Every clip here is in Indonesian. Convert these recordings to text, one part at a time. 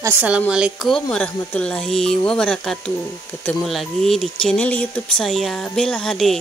Assalamualaikum warahmatullahi wabarakatuh. Ketemu lagi di channel YouTube saya, Bella HD.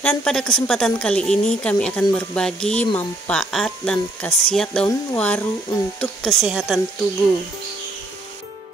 Dan pada kesempatan kali ini kami akan berbagi manfaat dan khasiat daun waru untuk kesehatan tubuh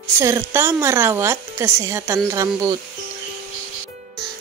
serta merawat kesehatan rambut.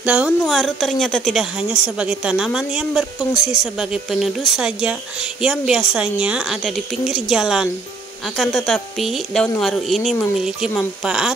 Daun waru ternyata tidak hanya sebagai tanaman yang berfungsi sebagai peneduh saja yang biasanya ada di pinggir jalan. Akan tetapi daun waru ini memiliki manfaat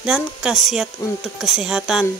dan khasiat untuk kesehatan.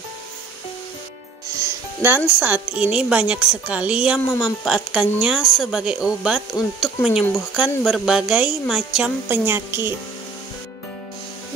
Dan saat ini banyak sekali yang memanfaatkannya sebagai obat untuk menyembuhkan berbagai macam penyakit.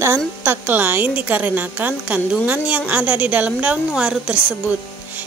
Dan tak lain dikarenakan kandungan yang ada di dalam daun waru tersebut.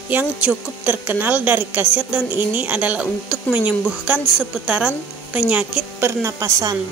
Yang cukup terkenal dari khasiat daun ini adalah untuk menyembuhkan seputaran penyakit pernapasan.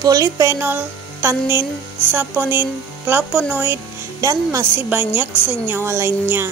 Polifenol, tannin, saponin, flavonoid, dan masih banyak senyawa lainnya.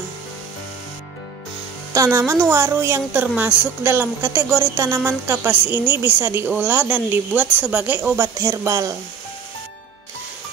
Tanaman waru yang termasuk dalam kategori tanaman kapas ini bisa diolah dan dibuat sebagai obat herbal.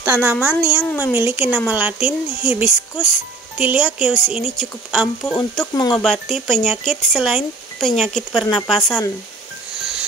Tanaman yang memiliki nama latin Hibiscus thaliaceus ini cukup ampuh untuk mengobati penyakit selain penyakit pernapasan.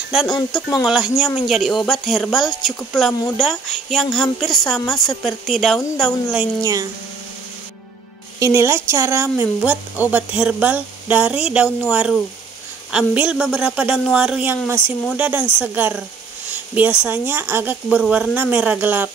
Dan untuk mengolahnya menjadi obat herbal cukuplah mudah yang hampir sama seperti daun-daun lainnya. Inilah cara membuat obat herbal dari daun waru. Ambil beberapa daun waru yang masih muda dan segar, biasanya agak berwarna merah gelap.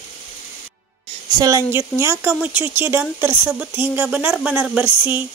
Selanjutnya kamu cuci daun tersebut hingga benar-benar bersih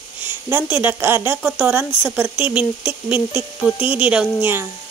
dan tidak ada kotoran seperti bintik-bintik putih di daunnya.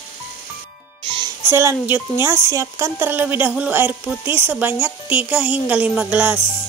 Selanjutnya siapkan terlebih dahulu air putih sebanyak 3 hingga 5 gelas.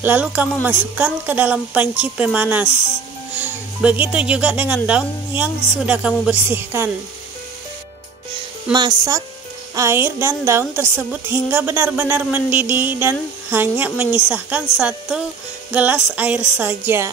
Lalu kamu masukkan ke dalam panci pemanas. Begitu juga dengan daun yang sudah kamu bersihkan. Masak air dan daun tersebut hingga benar-benar mendidih dan hanya menyisakan 1 gelas air saja.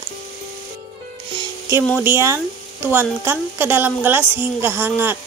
Kemudian tuangkan ke dalam gelas hingga hangat.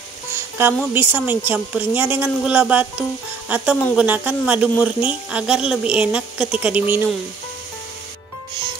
Kamu bisa mencampurnya dengan gula batu atau menggunakan madu murni agar lebih enak ketika diminum.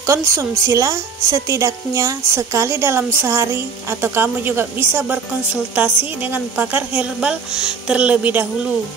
Konsumsilah setidaknya sekali dalam sehari, atau kamu juga bisa berkonsultasi dengan pakar herbal terlebih dahulu.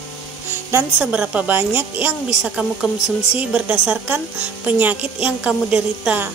Dan seberapa banyak yang bisa kamu konsumsi berdasarkan penyakit yang kamu derita.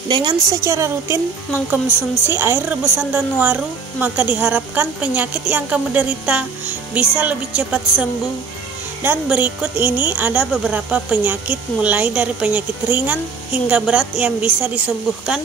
Dengan secara rutin mengkonsumsi air rebusan daun waru, maka diharapkan penyakit yang kamu derita bisa lebih cepat sembuh. Dan berikut ini ada beberapa penyakit mulai dari penyakit ringan hingga berat yang bisa disembuhkan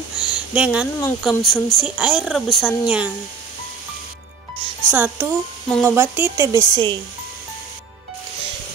dengan mengkonsumsi air rebusannya. 1. Mengobati TBC.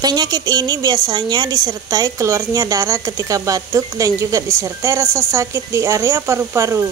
Penyakit ini biasanya disertai keluarnya darah ketika batuk dan juga disertai rasa sakit di area paru-paru.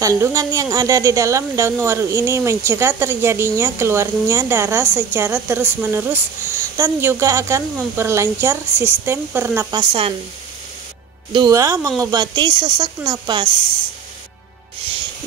Kandungan yang ada di dalam daun waru ini mencegah terjadinya keluarnya darah secara terus-menerus dan juga akan memperlancar sistem pernapasan. 2. Mengobati sesak napas.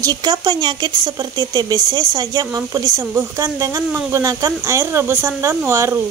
Jika penyakit seperti TBC saja mampu disembuhkan dengan menggunakan air rebusan daun waru,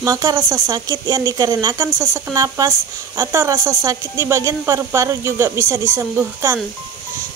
maka rasa sakit yang dikarenakan sesak napas atau rasa sakit di bagian paru-paru juga bisa disembuhkan.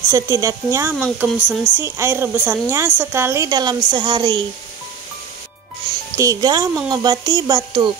Setidaknya mengkonsumsi air rebusannya sekali dalam sehari. 3. Mengobati batuk.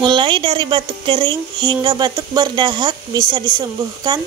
Mulai dari batuk kering hingga batuk berdahak bisa disembuhkan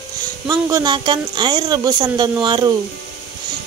menggunakan air rebusan daun waru.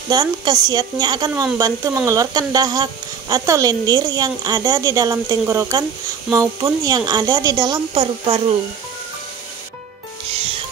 Dan khasiatnya akan membantu mengeluarkan dahak atau lendir yang ada di dalam tenggorokan maupun yang ada di dalam paru-paru.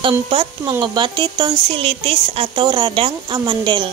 4. Mengobati tonsilitis atau radang amandel.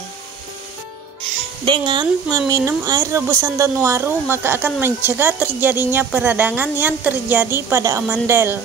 Dengan meminum air rebusan daun waru maka akan mencegah terjadinya peradangan yang terjadi pada amandel.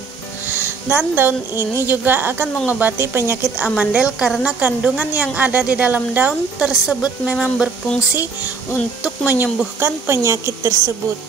Dan daun ini juga akan mengobati penyakit amandel karena kandungan yang ada di dalam daun tersebut memang berfungsi untuk menyembuhkan penyakit tersebut.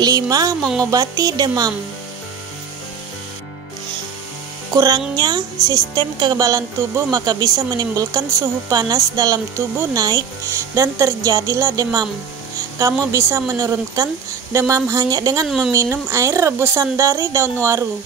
5. Mengobati demam. Kurangnya sistem kekebalan tubuh maka bisa menimbulkan suhu panas dalam tubuh naik dan terjadilah demam. Kamu bisa menurunkan demam hanya dengan meminum air rebusan dari daun waru,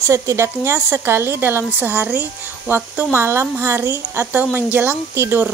setidaknya sekali dalam sehari, waktu malam hari atau menjelang tidur.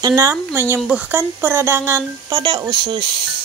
6. Menyembuhkan peradangan pada usus.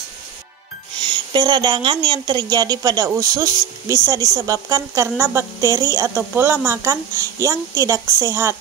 Peradangan yang terjadi pada usus bisa disebabkan karena bakteri atau pola makan yang tidak sehat,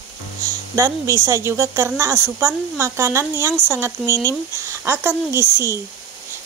dan bisa juga karena asupan makanan yang sangat minim akan gizi.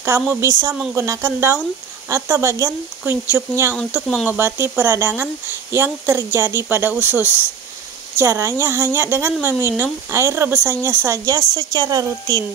Kamu bisa menggunakan daun atau bagian kuncupnya untuk mengobati peradangan yang terjadi pada usus. Caranya hanya dengan meminum air rebusannya saja secara rutin.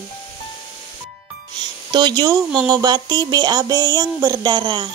7. Mengobati BAB yang berdarah.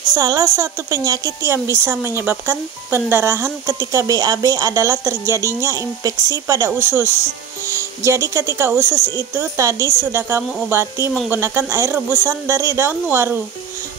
Salah satu penyakit yang bisa menyebabkan pendarahan ketika BAB adalah terjadinya infeksi pada usus. Jadi ketika usus itu tadi sudah kamu obati menggunakan air rebusan dari daun waru,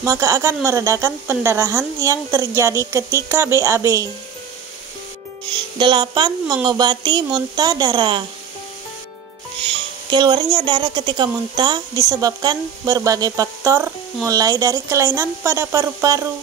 maka akan meredakan pendarahan yang terjadi ketika BAB. 8. Mengobati muntah darah. Keluarnya darah ketika muntah disebabkan berbagai faktor, mulai dari kelainan pada paru-paru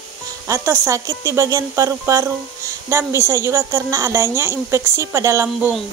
atau sakit di bagian paru-paru, dan bisa juga karena adanya infeksi pada lambung.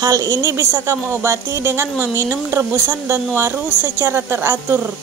Hal ini bisa kamu obati dengan meminum rebusan daun waru secara teratur,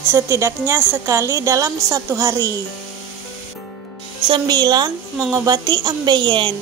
setidaknya sekali dalam satu hari. 9. Mengobati ambeien.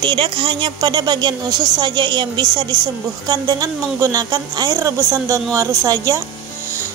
Tidak hanya pada bagian usus saja yang bisa disembuhkan dengan menggunakan air rebusan daun waru saja,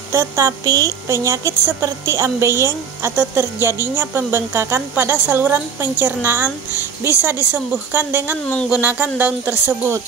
tetapi penyakit seperti ambeien atau terjadinya pembengkakan pada saluran pencernaan bisa disembuhkan dengan menggunakan daun tersebut.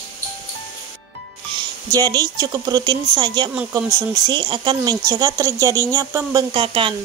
Jadi cukup rutin saja mengkonsumsi akan mencegah terjadinya pembengkakan.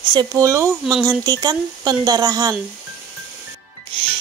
10. Menghentikan pendarahan.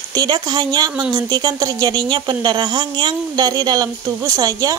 Tidak hanya menghentikan terjadinya pendarahan yang dari dalam tubuh saja,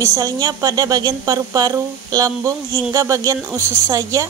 misalnya pada bagian paru-paru, lambung hingga bagian usus saja,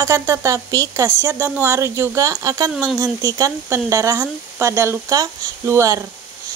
akan tetapi khasiat daun waru juga akan menghentikan pendarahan pada luka luar,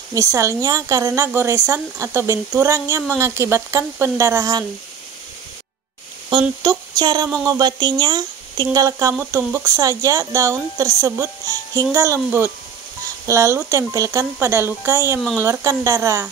misalnya karena goresan atau benturan yang mengakibatkan pendarahan. Untuk cara mengobatinya, tinggal kamu tumbuk saja daun tersebut hingga lembut, lalu tempelkan pada luka yang mengeluarkan darah.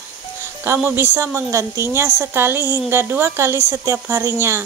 Kamu bisa menggantinya sekali hingga 2 kali setiap harinya,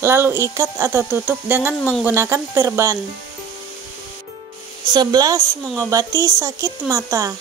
lalu ikat atau tutup dengan menggunakan perban. 11. Mengobati sakit mata.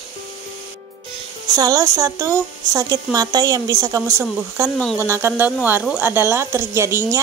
Salah satu sakit mata yang bisa kamu sembuhkan menggunakan daun waru adalah terjadinya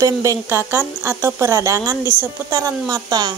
pembengkakan atau peradangan di seputaran mata.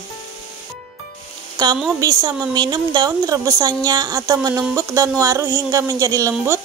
Kamu bisa meminum daun rebusannya atau menumbuk daun waru hingga menjadi lembut,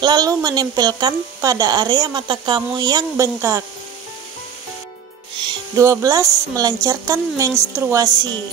lalu menempelkan pada area mata kamu yang bengkak. 12. Melancarkan menstruasi.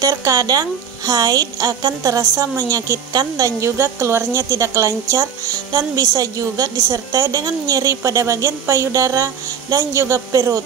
Terkadang haid akan terasa menyakitkan dan juga keluarnya tidak lancar, dan bisa juga disertai dengan nyeri pada bagian payudara dan juga perut.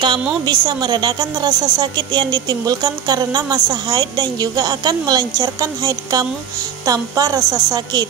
Kamu bisa meredakan rasa sakit yang ditimbulkan karena masa haid dan juga akan melancarkan haid kamu tanpa rasa sakit.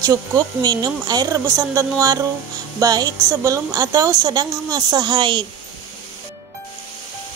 Cukup minum air rebusan daun waru, baik sebelum atau sedang masa haid.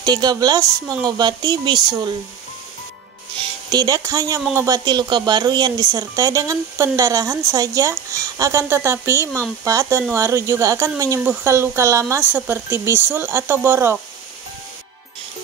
13. Mengobati bisul. Tidak hanya mengobati luka baru yang disertai dengan pendarahan saja, akan tetapi manfaat daun waru juga akan menyembuhkan luka lama seperti bisul atau borok.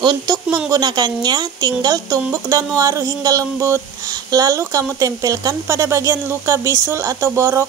Untuk menggunakannya, tinggal tumbuk daun waru hingga lembut, lalu kamu tempelkan pada bagian luka bisul atau borok,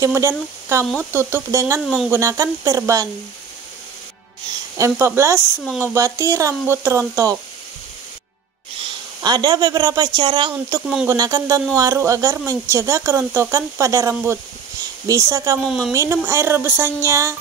kemudian kamu tutup dengan menggunakan perban. 14. Mengobati rambut rontok. Ada beberapa cara untuk menggunakan daun waru agar mencegah kerontokan pada rambut. Bisa kamu meminum air rebusannya,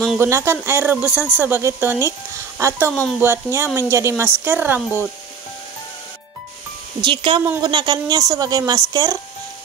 menggunakan air rebusan sebagai tonik, atau membuatnya menjadi masker rambut. Jika menggunakannya sebagai masker,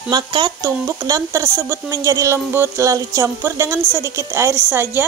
maka tumbuk daun tersebut menjadi lembut, lalu campur dengan sedikit air saja,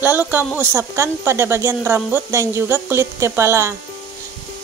lalu kamu usapkan pada bagian rambut dan juga kulit kepala,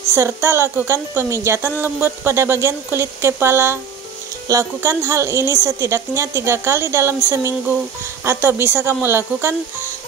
serta lakukan pemijatan lembut pada bagian kulit kepala, Lakukan hal ini setidaknya 3 kali dalam seminggu, atau bisa kamu lakukan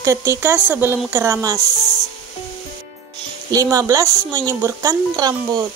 ketika sebelum keramas. 15. Menyuburkan rambut.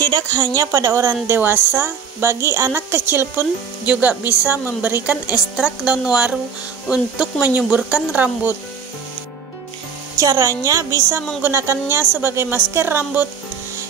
Tidak hanya pada orang dewasa, bagi anak kecil pun juga bisa memberikan ekstrak daun waru untuk menyuburkan rambut. Caranya bisa menggunakannya sebagai masker rambut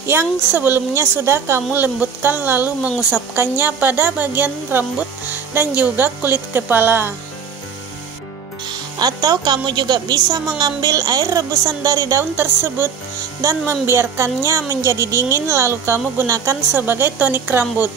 yang sebelumnya sudah kamu lembutkan, lalu mengusapkannya pada bagian rambut dan juga kulit kepala. Atau kamu juga bisa mengambil air rebusan dari daun tersebut dan membiarkannya menjadi dingin, lalu kamu gunakan sebagai tonik rambut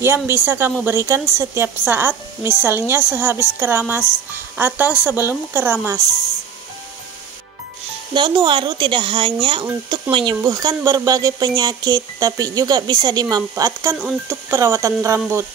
yang bisa kamu berikan setiap saat, misalnya sehabis keramas atau sebelum keramas. Daun waru tidak hanya untuk menyembuhkan berbagai penyakit, tapi juga bisa dimanfaatkan untuk perawatan rambut.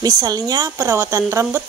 Misalnya perawatan rambut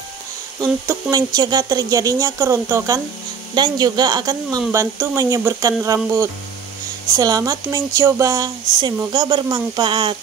untuk mencegah terjadinya kerontokan dan juga akan membantu menyuburkan rambut. Selamat mencoba, semoga bermanfaat.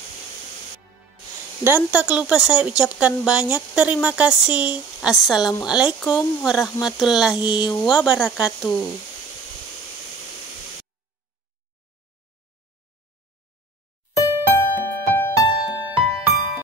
Dan tak lupa saya ucapkan banyak terima kasih. Assalamualaikum warahmatullahi wabarakatuh.